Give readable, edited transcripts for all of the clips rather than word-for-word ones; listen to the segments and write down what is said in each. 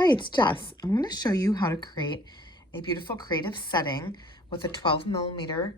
Hi, it's Jess. I'm going to show you how to create a beautiful creative setting with a 12mm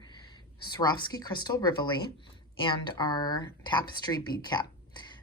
Swarovski Crystal Rivoli and our tapestry bead cap.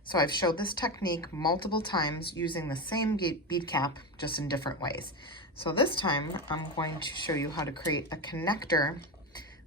So I've showed this technique multiple times using the same bead cap, just in different ways. So this time I'm going to show you how to create a connector,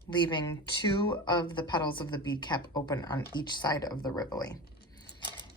leaving two of the petals of the bead cap open on each side of the Rivoli.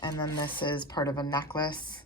And then this is part of a necklace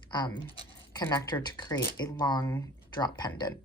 connector to create a long drop pendant.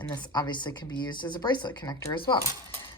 And this obviously can be used as a bracelet connector as well.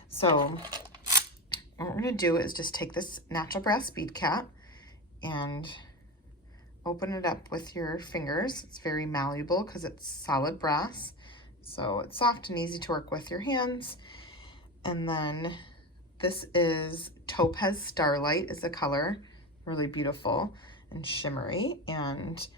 So what we're going to do is just take this natural brass bead cap and open it up with your fingers. It's very malleable because it's solid brass. So it's soft and easy to work with your hands. And then this is Topaz Starlight is the color, really beautiful and shimmery. And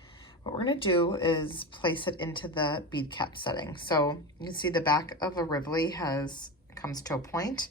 what we're going to do is place it into the bead cap setting. So you can see the back of a Rivoli comes to a point,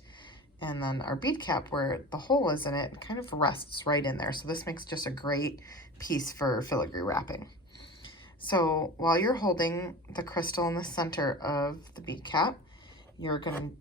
and then our bead cap, where the hole is in it, kind of rests right in there. So this makes just a great piece for filigree wrapping. So while you're holding the crystal in the center of the bead cap, you're going to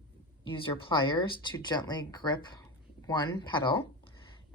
use your pliers to gently grip one petal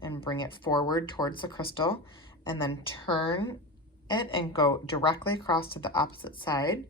and bring it forward towards the crystal, and then turn it and go directly across to the opposite side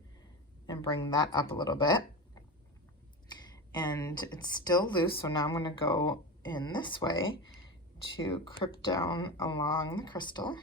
and bring that up a little bit. And it's still loose, so now I'm going to go in this way to grip down along the crystal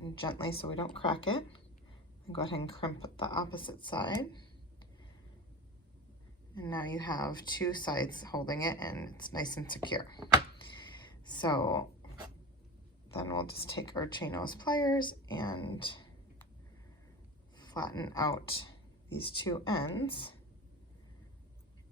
and gently, so we don't crack it. And go ahead and crimp the opposite side. And now you have two sides holding it, and it's nice and secure. So then we'll just take our chain nose pliers and flatten out these two ends.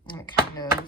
And it kind of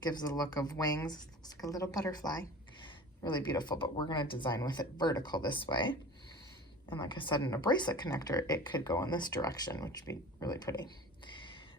gives a look of wings. Looks like a little butterfly. Really beautiful, but we're going to design with it vertical this way. And like I said, in a bracelet connector, it could go in this direction, which would be really pretty.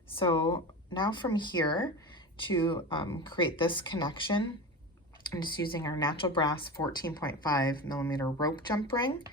So now from here, to create this connection, I'm just using our natural brass 14.5mm rope jump ring,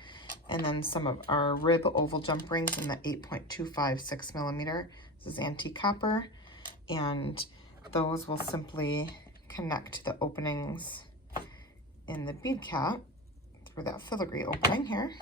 and then some of our rib oval jump rings in the 8.256mm. This is antique copper, and those will simply connect to the openings in the bead cap through that filigree opening here.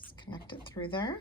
Just connect it through there.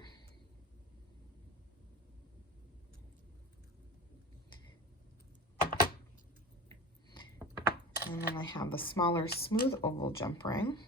And then I have the smaller smooth oval jump ring,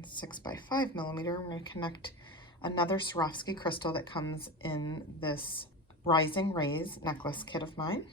6x5mm. I'm going to connect another Swarovski crystal that comes in this Rising Rays necklace kit of mine.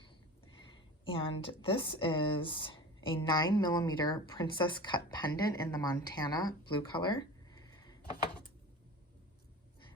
And this is a 9mm princess cut pendant in the Montana blue color.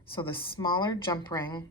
So the smaller jump ring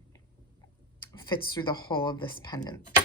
fits through the hole of this pendant.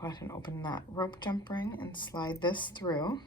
Go ahead and open that rope jump ring and slide this through.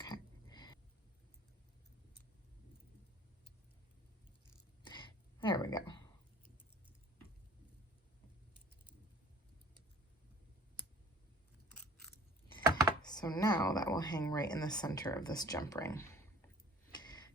Okay. There we go. So now that will hang right in the center of this jump ring.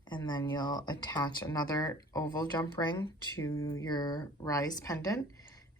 And then you'll attach another oval jump ring to your rise pendant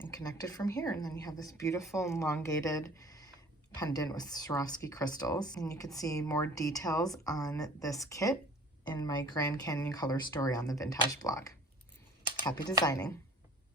and connect it from here. And then you have this beautiful elongated pendant with Swarovski crystals. And you can see more details on this kit in my Grand Canyon color story on the Vintaj blog. Happy designing.